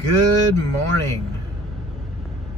Good morning.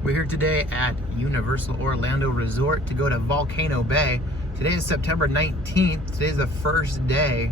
We're here today at Universal Orlando Resort to go to Volcano Bay. Today is September 19th. Today is the first day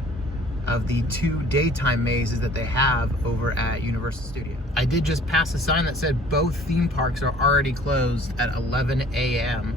of the 2 daytime mazes that they have over at Universal Studios. I did just pass a sign that said both theme parks are already closed at 11 a.m.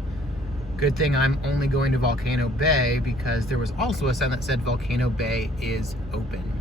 Good thing I'm only going to Volcano Bay because there was also a sign that said Volcano Bay is open.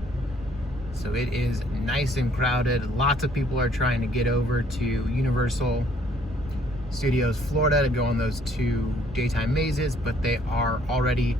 So it is nice and crowded. Lots of people are trying to get over to Universal Studios Florida to go on those 2 daytime mazes, but they are already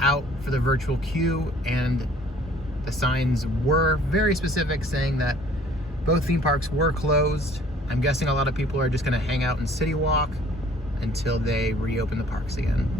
out for the virtual queue, and the signs were very specific saying that both theme parks were closed. I'm guessing a lot of people are just gonna hang out in City Walk until they reopen the parks again.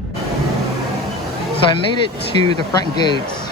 So I made it to the front gates,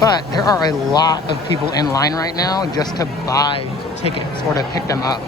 but there are a lot of people in line right now just to buy tickets or to pick them up.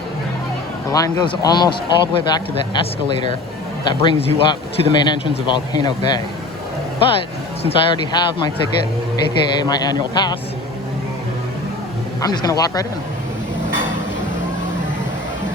The line goes almost all the way back to the escalator that brings you up to the main entrance of Volcano Bay. But since I already have my ticket, aka my annual pass, I'm just gonna walk right in.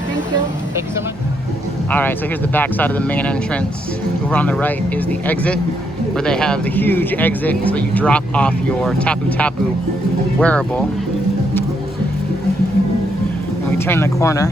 Thank you. Thank you so much. All right, so here's the back side of the main entrance. Over on the right is the exit, where they have the huge exit so that you drop off your Taputapu wearable. And we turn the corner,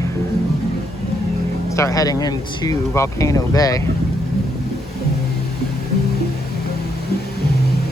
start heading into Volcano Bay.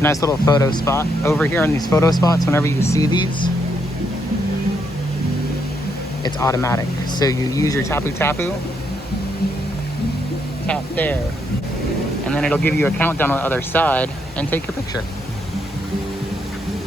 Nice little photo spot. Over here in these photo spots, whenever you see these, it's automatic. So you use your Taputapu, tap there, and then it'll give you a countdown on the other side and take your picture.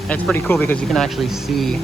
It's pretty cool because you can actually see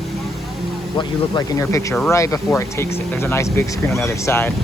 what you look like in your picture right before it takes it. There's a nice big screen on the other side.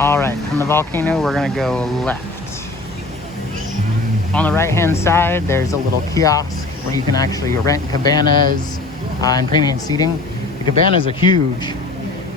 All right, from the volcano, we're gonna go left. On the right-hand side, there's a little kiosk where you can actually rent cabanas and premium seating. The cabanas are huge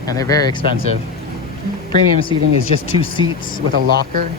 and they're very expensive. Premium seating is just 2 seats with a locker,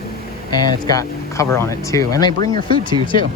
and it's got cover on it too. And they bring your food to you too.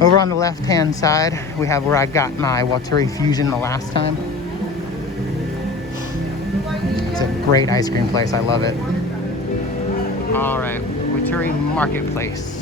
Over on the left-hand side, we have where I got my Waturi Fusion the last time. It's a great ice cream place, I love it. All right, Waturi Marketplace.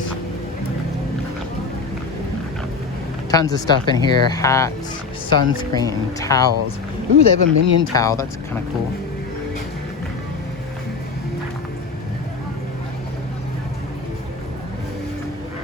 Tons of stuff in here, hats, sunscreen, towels. Ooh, they have a Minion towel, that's kind of cool.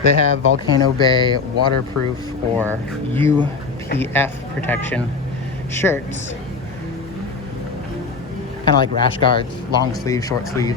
They have Volcano Bay waterproof or UPF protection shirts. Kind of like rash guards, long sleeve, short sleeve.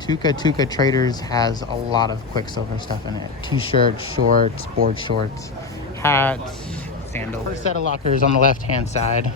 Tuca Traders has a lot of Quicksilver stuff in it. T-shirts, shorts, board shorts, hats, sandals. First set of lockers on the left-hand side.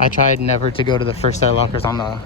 I tried never to go to the first set of lockers on the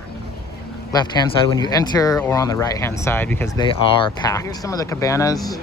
left-hand side when you enter or on the right-hand side because they are packed. Here's some of the cabanas.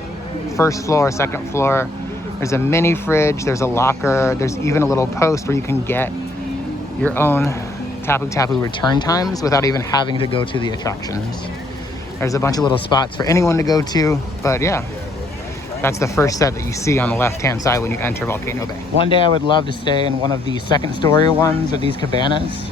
First floor, second floor. There's a mini fridge, there's a locker, there's even a little post where you can get your own Taputapu return times without even having to go to the attractions. There's a bunch of little spots for anyone to go to, but yeah, that's the first set that you see on the left-hand side when you enter Volcano Bay. One day I would love to stay in one of the second-story ones of these cabanas.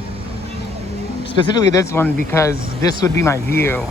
Specifically this one because this would be my view.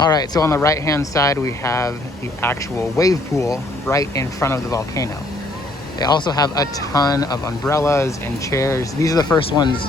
All right, so on the right-hand side, we have the actual wave pool right in front of the volcano. They also have a ton of umbrellas and chairs. These are the first ones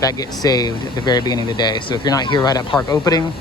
that get saved at the very beginning of the day. So if you're not here right at park opening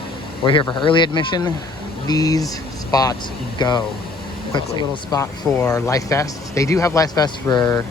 or here for early admission, these spots go quickly. A little spot for Life Vests. They do have Life Vests for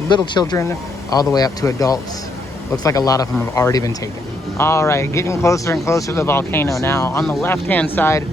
little children all the way up to adults. Looks like a lot of them have already been taken. All right, getting closer and closer to the volcano now. On the left-hand side,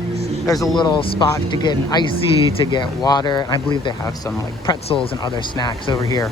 there's a little spot to get an icy, to get water. I believe they have some like pretzels and other snacks over here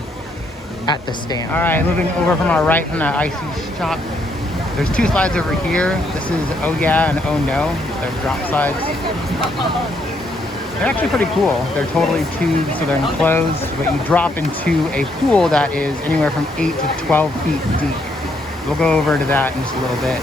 at the stand. All right, moving over from our right from that icy shop. There's 2 slides over here. This is Oh Yeah and Oh No. They're drop slides. They're actually pretty cool. They're totally tubed, so they're enclosed, but you drop into a pool that is anywhere from 8 to 12 feet deep. We'll go over to that in just a little bit.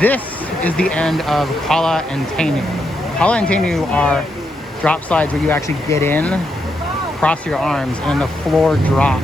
This is the end of Kala and Tainu. Kala and Tainu are drop slides where you actually get in, cross your arms, and the floor drops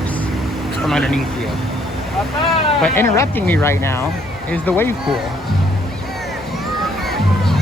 from underneath you. But interrupting me right now is the wave pool.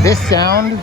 This sound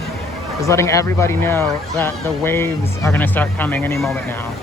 is letting everybody know that the waves are gonna start coming any moment now.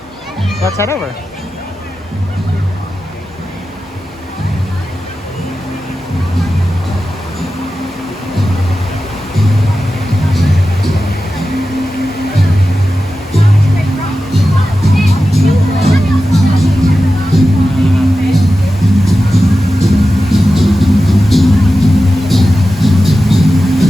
So let's head over.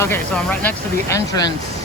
Okay, so I'm right next to the entrance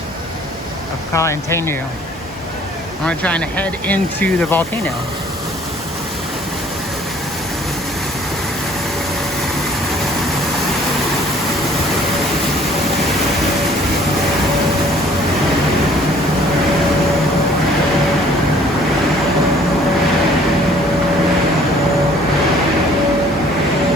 of Kala and Tainu. I'm gonna try and head into the volcano.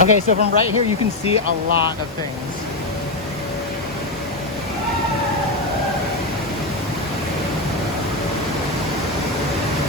Okay, so from right here, you can see a lot of things.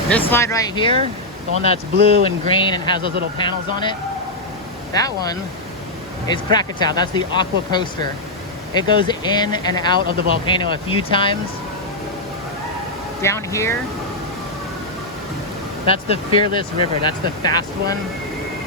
This slide right here, the one that's blue and green and has those little panels on it, that one is Krakatau. That's the aqua coaster. It goes in and out of the volcano a few times. Down here, that's the Fearless River. That's the fast one.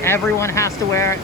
Everyone has to wear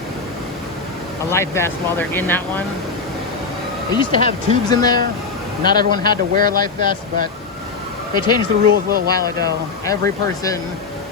a life vest while they're in that one. They used to have tubes in there. Not everyone had to wear a life vest, but they changed the rules a little while ago. Every person,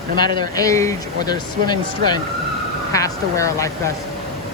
no matter their age or their swimming strength, has to wear a life vest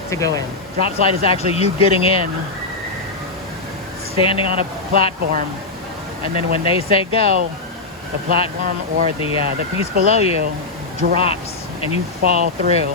to go in. Drop slide is actually you getting in, standing on a platform, and then when they say go, the platform or the piece below you drops and you fall through.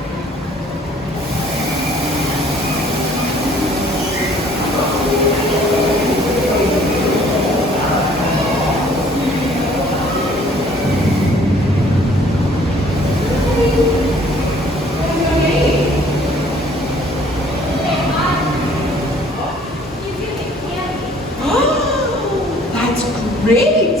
Great!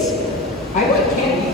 I want candy.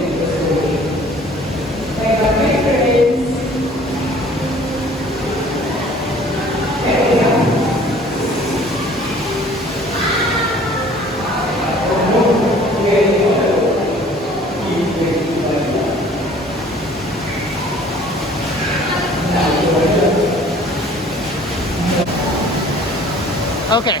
Okay,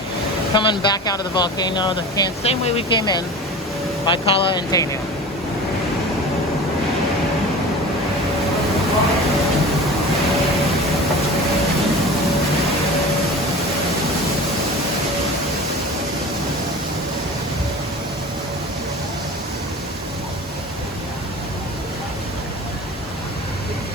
coming back out of the volcano the same way we came in, by Kala and Tainu.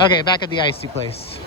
Okay, back at the icy place.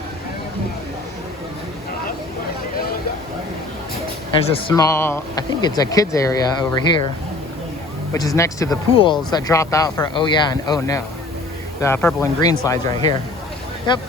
There's a small, I think it's a kids area over here. which is next to the pools that drop out for Oh Yeah and Oh No. The purple and green slides right here. Yep.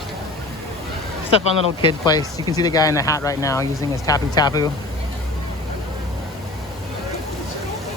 Just a fun little kid place. You can see the guy in the hat right now using his Taputapu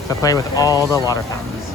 to play with all the water fountains.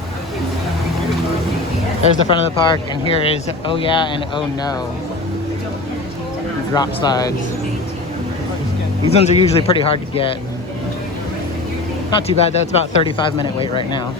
There's the front of the park, and here is Oh Yeah and Oh No drop slides. These ones are usually pretty hard to get. Not too bad though, it's about 35-minute wait right now.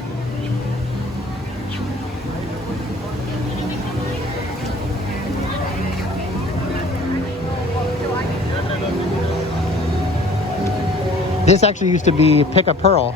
This actually used to be Pick a Pearl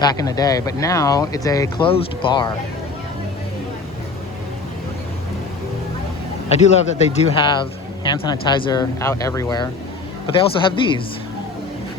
back in the day, but now it's a closed bar. I do love that they do have hand sanitizer out everywhere, but they also have these.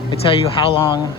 They tell you how long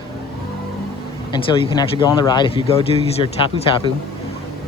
until you can actually go on the ride if you use your Taputapu,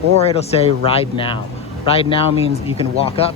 or it'll say ride now. Ride now means you can walk up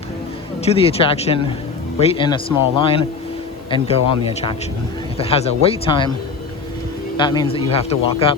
to the attraction, wait in a small line, and go on the attraction. If it has a wait time, that means that you have to walk up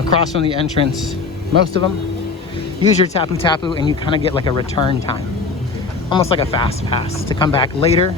across from the entrance. Most of them use your Taputapu and you kind of get like a return time, almost like a fast pass to come back later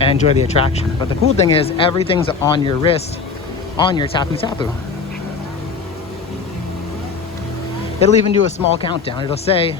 and enjoy the attraction. But the cool thing is everything's on your wrist on your Taputapu. It'll even do a small countdown. It'll say,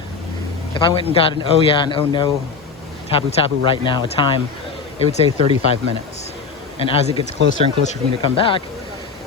if I went and got an Oh Yeah and Oh No Taputapu right now, a time, it would say 35 minutes. And as it gets closer and closer for me to come back,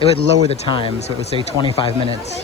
it would lower the time. So it would say 25 minutes,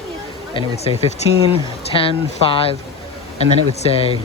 and it would say 15, 10, 5, and then it would say,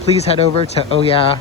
please head over to Oh Yeah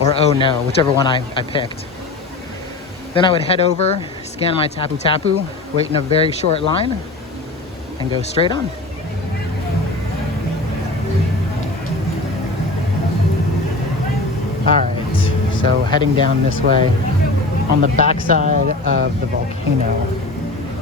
or Oh No, whichever one I picked. Then I would head over, scan my Taputapu, wait in a very short line, and go straight on. All right, so heading down this way on the backside of the volcano.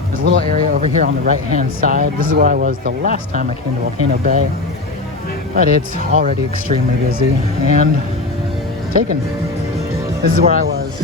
There's a little area over here on the right-hand side. This is where I was the last time I came to Volcano Bay, but it's already extremely busy and taken. This is where I was.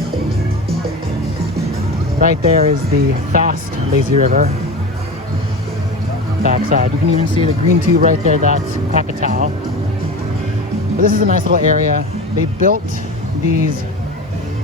Right there is the fast lazy river. Backside, you can even see the green tube right there. That's Krakatoa. But this is a nice little area. They built these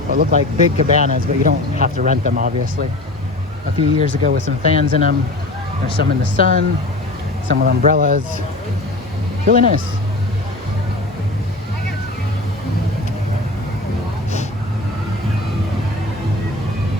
what look like big cabanas, but you don't have to rent them, obviously. A few years ago with some fans in them. There's some in the sun, some with umbrellas. Really nice.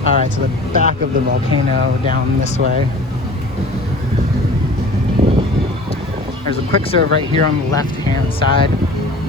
All right, so the back of the volcano down this way. There's a quick serve right here on the left-hand side.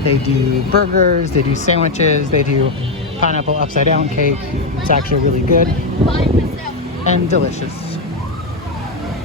They do burgers, they do sandwiches, they do pineapple upside down cake. It's actually really good and delicious.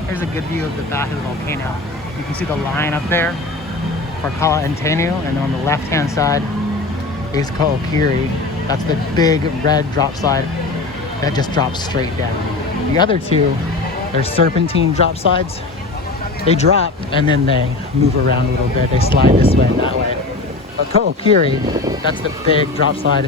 Here's a good view of the back of the volcano. You can see the line up there for Kala and Tenu, and then on the left-hand side is Ko'okiri. That's the big red drop slide that just drops straight down. The other two, they're serpentine drop slides. They drop and then they move around a little bit. They slide this way and that way. But Ko'okiri, that's the big drop slide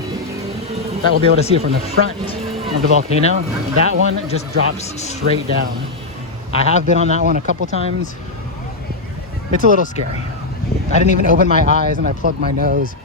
that we'll be able to see from the front of the volcano. That one just drops straight down. I have been on that one a couple times. It's a little scary. I didn't even open my eyes and I plugged my nose.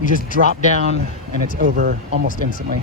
You just drop down and it's over almost instantly.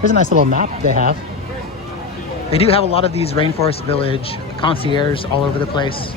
There's a nice little map they have. They do have a lot of these Rainforest Village concierges all over the place.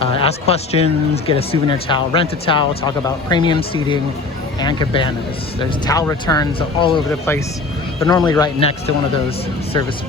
Ask questions, get a souvenir towel, rent a towel, talk about premium seating and cabanas. There's towel returns all over the place. They're normally right next to one of those service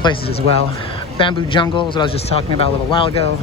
places as well. Bamboo jungle is what I was just talking about a little while ago.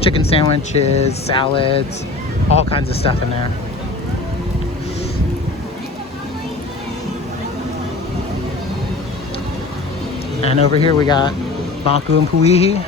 Chicken sandwiches, salads, all kinds of stuff in there. And over here we got Maku and Puihi.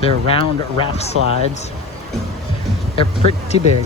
They're round raft slides. They're pretty big.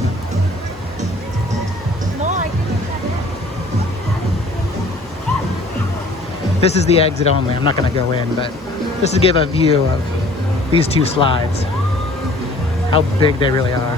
This is the exit only. I'm not gonna go in, but just to give a view of these two slides, how big they really are.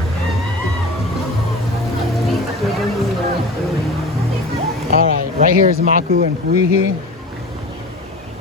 All right, right here is Maku and Puihi.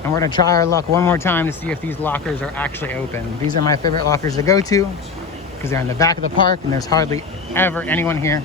And we're gonna try our luck one more time to see if these lockers are actually open. These are my favorite lockers to go to because they're in the back of the park and there's hardly ever anyone here.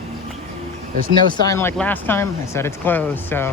There's no sign like last time. They said it's closed, so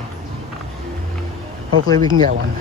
hopefully we can get one.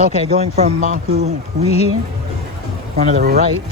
Okay, going from Pangu Racers, one to the right,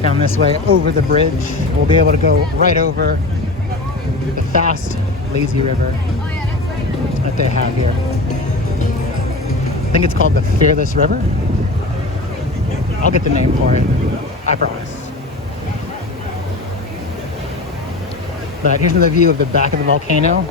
down this way over the bridge. We'll be able to go right over the fast, lazy river that they have here. I think it's called the Fearless River. I'll get the name for it, I promise. But here's the view of the back of the volcano.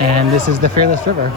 And this is the Fearless River.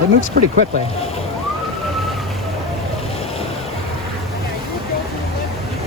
It moves pretty quickly.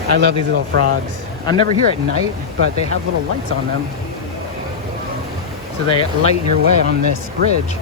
I love these little frogs. I'm never here at night, but they have little lights on them. So they light your way on this bridge.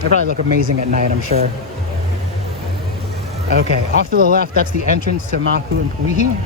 They probably look amazing at night, I'm sure. Okay, off to the left, that's the entrance to Pangu Racers.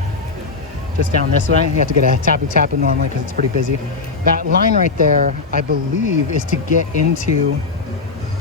Just down this way. You have to get a Taputapu normally because it's pretty busy. That line right there, I believe, is to get into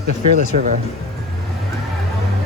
the Fearless River.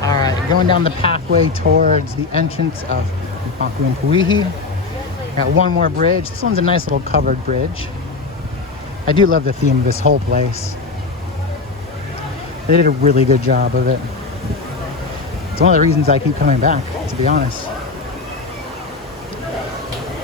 All right, going down the pathway towards the entrance of Pangu Racers. Got one more bridge. This one's a nice little covered bridge. I do love the theme of this whole place. They did a really good job of it. It's one of the reasons I keep coming back, to be honest.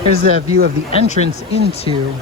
Here's the view of the entrance into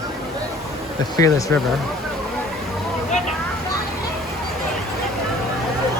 the Fearless River.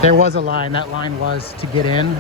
There was a line. That line was to get in.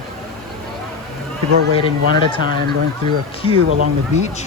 People are waiting one at a time, going through a queue along the beach.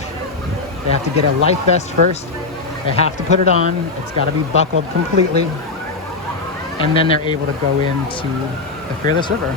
They have to get a life vest first. They have to put it on. It's got to be buckled completely. And then they're able to go into the Fearless River.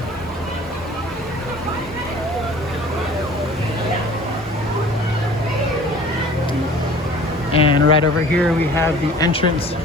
And right over here we have the entrance to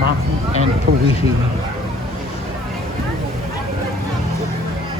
Pangu Racers.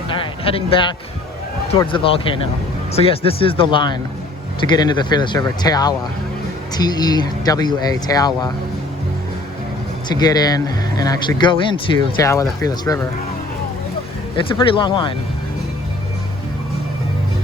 Alright, heading back towards the volcano. So yes, this is the line to get into the Fearless River, Taawa. T-E-W-A, Taawa. To get in and actually go into Taawa, the Fearless River. It's a pretty long line.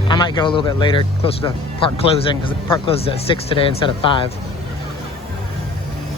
I might go a little bit later, closer to park closing, because the park closes at 6 today instead of 5.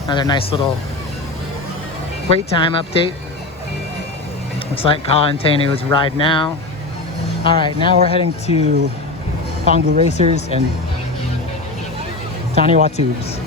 Another nice little wait time update. Looks like Kalantenu is ride now. All right, now we're heading to Pangu Racers and Taniwa Tubes.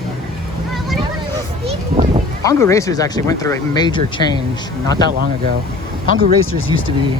Pangu Racers actually went through a major change not that long ago. Pangu Racers used to be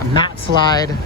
a mat slide,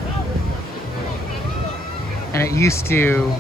and it used to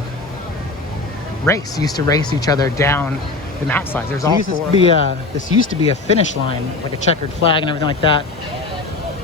race each other down the mat slides. There's all four. This used to be a finish line, like a checkered flag and everything like that.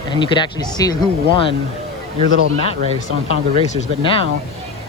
And you could actually see who won your little mat race on Pangu Racers. But now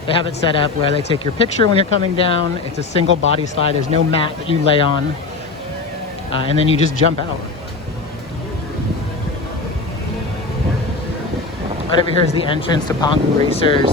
they have it set up where they take your picture when you're coming down. It's a single body slide. There's no mat that you lay on. And then you just jump out. Right over here is the entrance to Pangu Racers.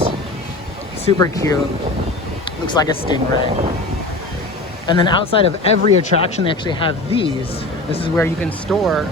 Super cute. Looks like a stingray. And then outside of every attraction, they actually have these. This is where you can store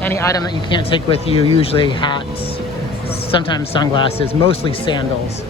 any item that you can't take with you, usually hats, sometimes sunglasses, mostly sandals.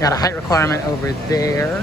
Got a height requirement over there.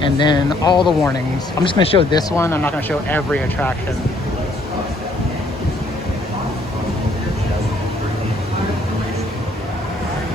And then all the warnings. I'm just gonna show this one. I'm not gonna show every attraction.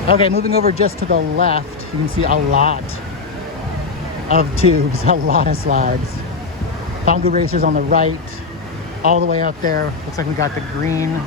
Okay, moving over just to the left, you can see a lot of tubes, a lot of slides. Pangu Racers on the right, all the way up there. Looks like we got the green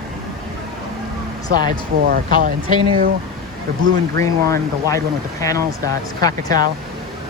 slides for Kalantenu, the blue and green one, the wide one with the panels, that's Krakatau.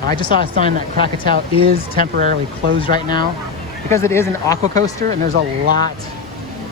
I just saw a sign that Krakatau is temporarily closed right now because it is an aqua coaster and there's a lot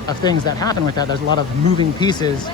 of things that happen with that. There's a lot of moving pieces.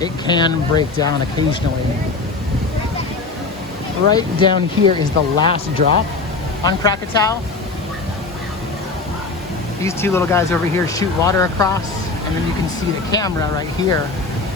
It can break down occasionally. Right down here is the last drop on Krakatau. These two little guys over here shoot water across, and then you can see the camera right here.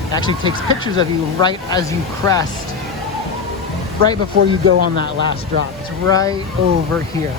It actually takes pictures of you right as you crest right before you go on that last drop. It's right over here.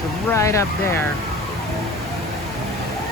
So right up there,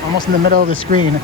almost in the middle of the screen,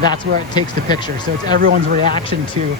that's where it takes the picture. So it's everyone's reaction to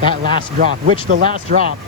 that last drop, which the last drop,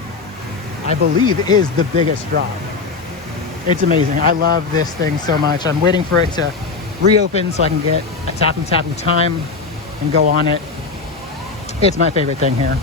I believe, is the biggest drop. It's amazing. I love this thing so much. I'm waiting for it to reopen so I can get a Taputapu time and go on it. It's my favorite thing here.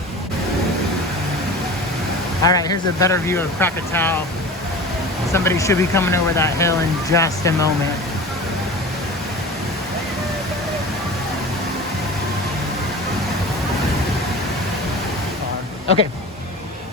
All right, here's a better view of Krakatau. Somebody should be coming over that hill in just a moment. Okay,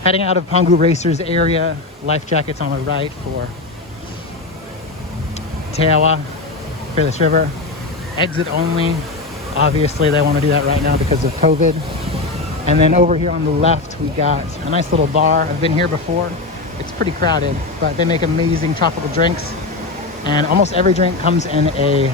heading out of Pangu Racers area. Life jackets on the right for Taawa, Fearless River. Exit only. Obviously, they want to do that right now because of COVID. And then over here on the left, we got a nice little bar. I've been here before. It's pretty crowded, but they make amazing tropical drinks. And almost every drink comes in a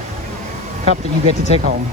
cup that you get to take home.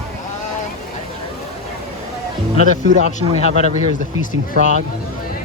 Another food option we have right over here is the Feasting Frog.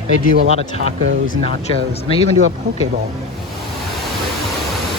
They do a lot of tacos, nachos, and they even do a poke bowl.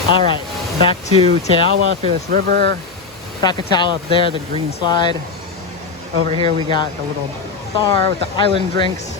All right, back to Taawa, Fearless River. Krakatau up there, the green slide. Over here we got the little bar with the island drinks.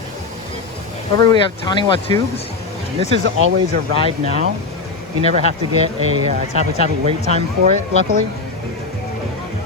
Over here we have Taniwa tubes. This is always a ride now. You never have to get a Taputapu wait time for it, luckily.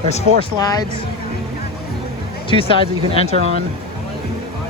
There's 4 slides, 2 sides that you can enter on.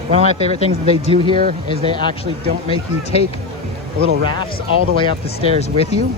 One of my favorite things that they do here is they actually don't make you take little rafts all the way up the stairs with you.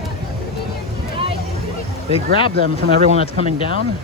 They grab them from everyone that's coming down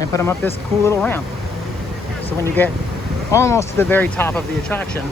and put them up this cool little ramp. So when you get almost to the very top of the attraction,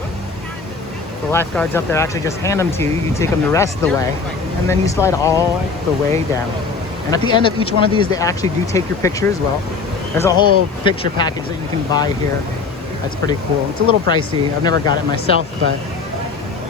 the lifeguards up there actually just hand them to you. You take them the rest of the way, and then you slide all the way down. And at the end of each one of these, they actually do take your picture as well. There's a whole picture package that you can buy here. That's pretty cool. It's a little pricey. I've never got it myself, but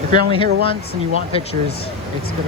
if you're only here once and you want pictures, it's good.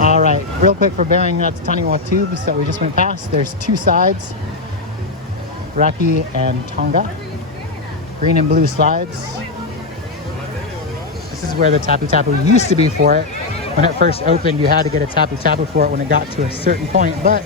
All right, real quick for bearing, that's Taniwa tubes that we just went past. There's 2 sides, Raki and Tonga. Green and blue slides. This is where the Taputapu used to be for it. When it first opened, you had to get a Taputapu for it when it got to a certain point, but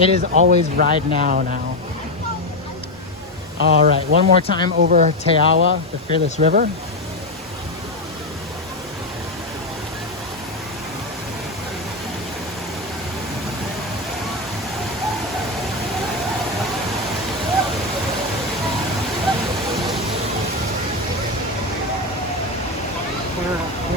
it is always ride now. All right, one more time over Taawa, the Fearless River.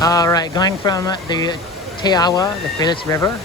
All right, going from the Taawa, the Fearless River,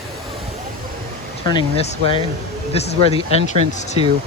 turning this way. This is where the entrance to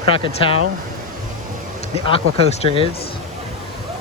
Krakatau, the aqua coaster, is.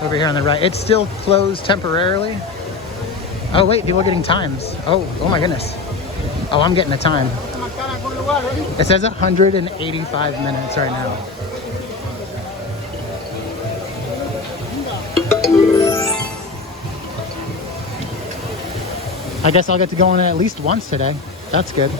Over here on the right. It's still closed temporarily. Oh wait, people are getting times. Oh my goodness. Oh, I'm getting a time. It says 185 minutes right now. I guess I'll get to go on it at least once today. That's good.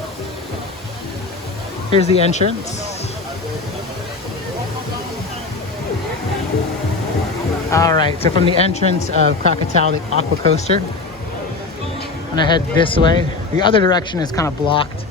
Here's the entrance. All right, so from the entrance of Krakatau, the aqua coaster, and I head this way. The other direction is kind of blocked.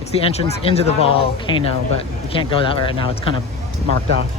It's the entrance into the volcano, but you can't go that way right now. It's kind of marked off.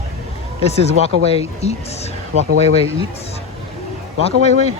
This is Walkaway Eats. Walkaway Way Eats. Walkaway Way?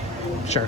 Sure.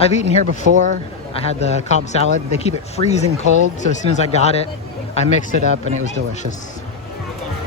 I've eaten here before. I had the Cobb salad. They keep it freezing cold, so as soon as I got it, I mixed it up and it was delicious.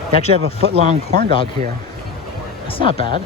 They actually have a foot-long corn dog here. That's not bad.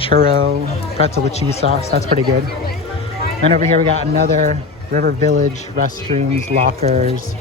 Churro, pretzel with cheese sauce. That's pretty good. And over here we got another River Village, restrooms, lockers.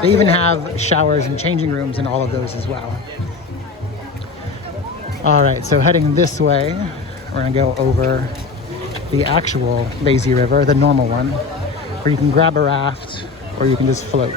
They even have showers and changing rooms in all of those as well. All right, so heading this way, we're gonna go over the actual lazy river, the normal one, where you can grab a raft or you can just float.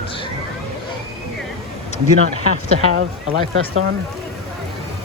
You do not have to have a life vest on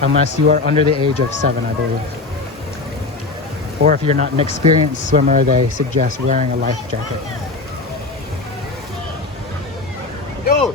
unless you are under the age of 7, I believe. Or if you're not an experienced swimmer, they suggest wearing a life jacket. No.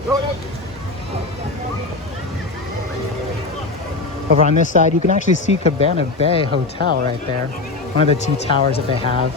Over on this side, you can actually see Cabana Bay Hotel right there. One of the 2 towers that they have.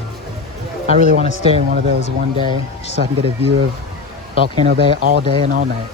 I really want to stay in one of those one day, just so I can get a view of Volcano Bay all day and all night.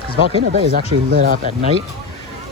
Because Volcano Bay is actually lit up at night.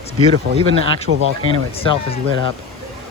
It's beautiful. Even the actual volcano itself is lit up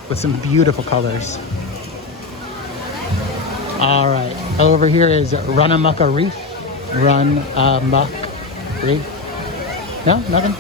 with some beautiful colors. All right, over here is Runamucka Reef. Runamuck Reef. No, nothing.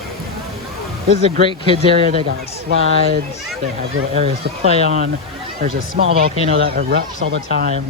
This is a great kids area. They got slides. They have little areas to play on. There's a small volcano that erupts all the time,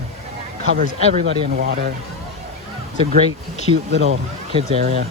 covers everybody in water. It's a great, cute little kids area.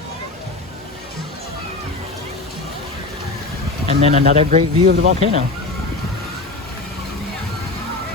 And then another great view of the volcano.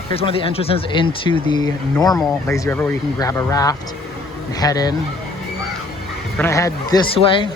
Here's one of the entrances into the normal lazy river where you can grab a raft and head in. We're gonna head this way.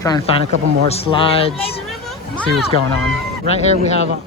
Try and find a couple more slides, see what's going on. Right here we have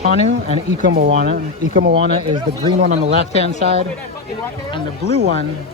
Hanu and Ika Moana. Ika Moana is the green one on the left-hand side, and the blue one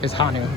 is Hanu.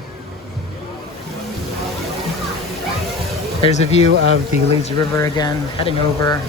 There's a view of the lazy river again, heading over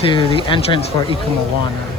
to the entrance for Ika Moana.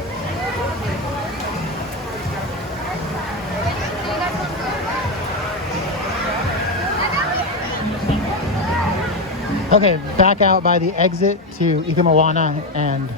Okay, back out by the exit to Ika Moana and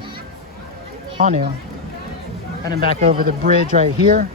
Hanu. Heading back over the bridge right here.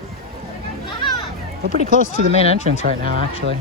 We're pretty close to the main entrance right now, actually.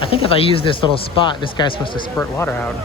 I think if I use this little spot, this guy's supposed to spurt water out.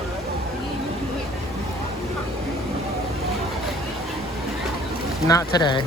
Not today.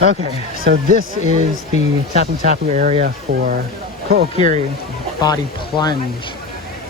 Okay, so this is the Taputapu area for Ko'okiri Body Plunge.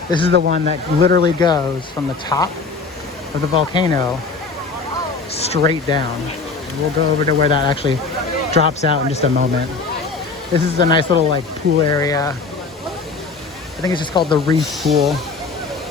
This is the one that literally goes from the top of the volcano straight down. We'll go over to where that actually drops out in just a moment. This is a nice little like pool area. I think it's just called the Reef Pool.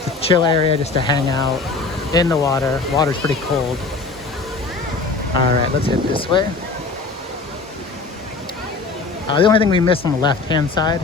It's a chill area just to hang out in the water. Water's pretty cold. All right, let's head this way. The only thing we missed on the left-hand side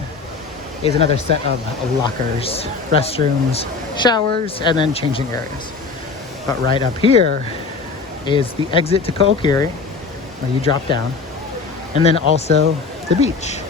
is another set of lockers, restrooms, showers, and then changing areas. But right up here is the exit to Ko'okiri, where you drop down, and then also the beach.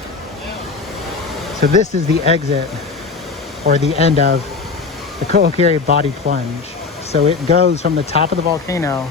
So this is the exit, or the end of the Ko'okiri Body Plunge. So it goes from the top of the volcano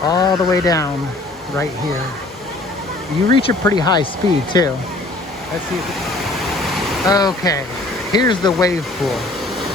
all the way down right here. You reach a pretty high speed too. Let's see. Okay, here's the wave pool.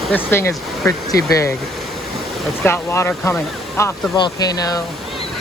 This thing is pretty big. It's got water coming off the volcano.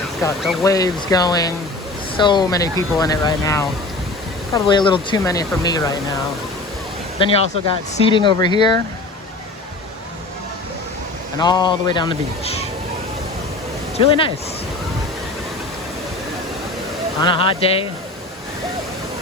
It's got the waves going. So many people in it right now. Probably a little too many for me right now. Then you also got seating over here and all the way down the beach. It's really nice. On a hot day,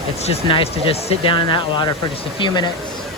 it's just nice to just sit down in that water for just a few minutes.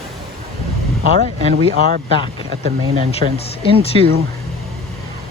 All right, and we are back at the main entrance into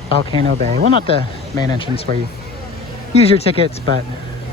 Volcano Bay. Well, not the main entrance where you use your tickets, but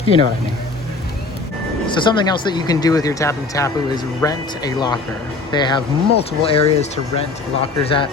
you know what I mean. So something else that you can do with your Taputapu is rent a locker. They have multiple areas to rent lockers at.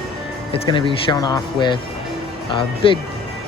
It's gonna be shown off with a big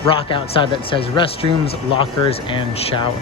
rock outside that says restrooms, lockers, and showers.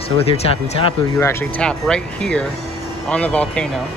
So with your Taputapu, you actually tap right here on the volcano.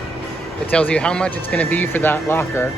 It tells you how much it's gonna be for that locker,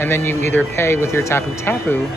and then you either pay with your Taputapu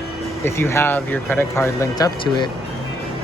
if you have your credit card linked up to it,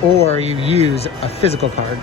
or you use a physical card.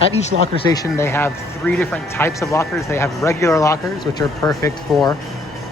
At each locker station, they have 3 different types of lockers. They have regular lockers, which are perfect for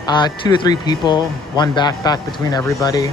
2 to 3 people, 1 backpack between everybody,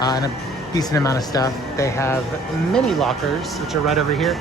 and a decent amount of stuff. They have mini lockers, which are right over here.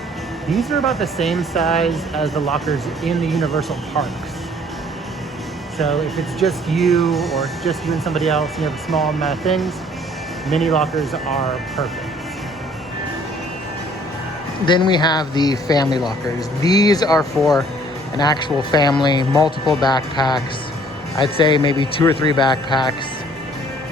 These are about the same size as the lockers in the Universal parks. So if it's just you, or it's just you and somebody else, you have a small amount of things, mini lockers are perfect. Then we have the family lockers. These are for an actual family, multiple backpacks. I'd say maybe 2 or 3 backpacks,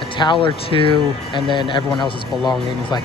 a towel or 2, and then everyone else's belongings like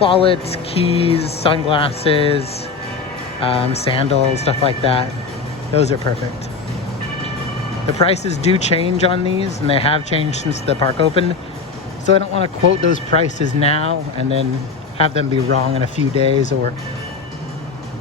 wallets, keys, sunglasses, sandals, stuff like that. Those are perfect. The prices do change on these, and they have changed since the park opened. So I don't want to quote those prices now and then have them be wrong in a few days or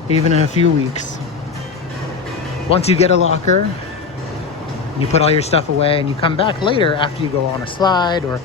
even in a few weeks. Once you get a locker, you put all your stuff away and you come back later after you go on a slide or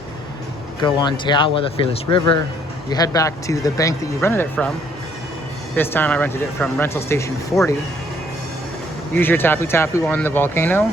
go on Taawa, the Fearless River. You head back to the bank that you rented it from. This time I rented it from rental station 40. Use your Taputapu on the volcano.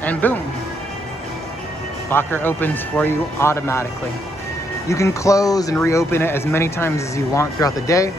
And boom. Locker opens for you automatically. You can close and reopen it as many times as you want throughout the day,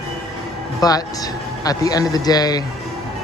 but at the end of the day,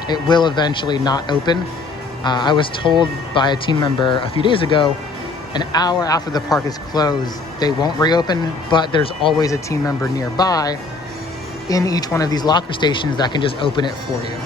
it will eventually not open. I was told by a team member a few days ago, an hour after the park is closed, they won't reopen, but there's always a team member nearby in each one of these locker stations that can just open it for you.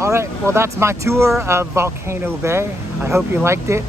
All right, well, that's my tour of Volcano Bay. I hope you liked it.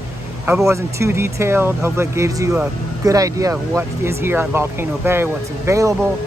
Hope it wasn't too detailed. Hope it gives you a good idea of what is here at Volcano Bay, what's available,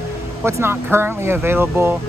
what's not currently available,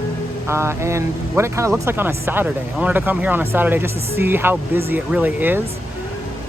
and what it kind of looks like on a Saturday. I wanted to come here on a Saturday just to see how busy it really is.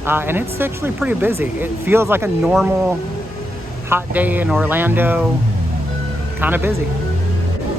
And it's actually pretty busy. It feels like a normal hot day in Orlando, kind of busy.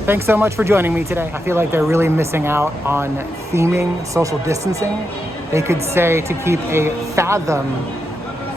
Thanks so much for joining me today. I feel like they're really missing out on theming social distancing. They could say to keep a fathom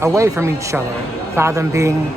away from each other. Fathom being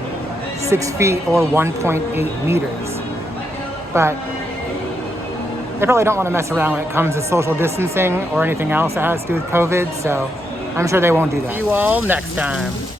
6 feet or 1.8 meters. But they probably don't want to mess around when it comes to social distancing or anything else that has to do with COVID, so I'm sure they won't do that. See you all next time.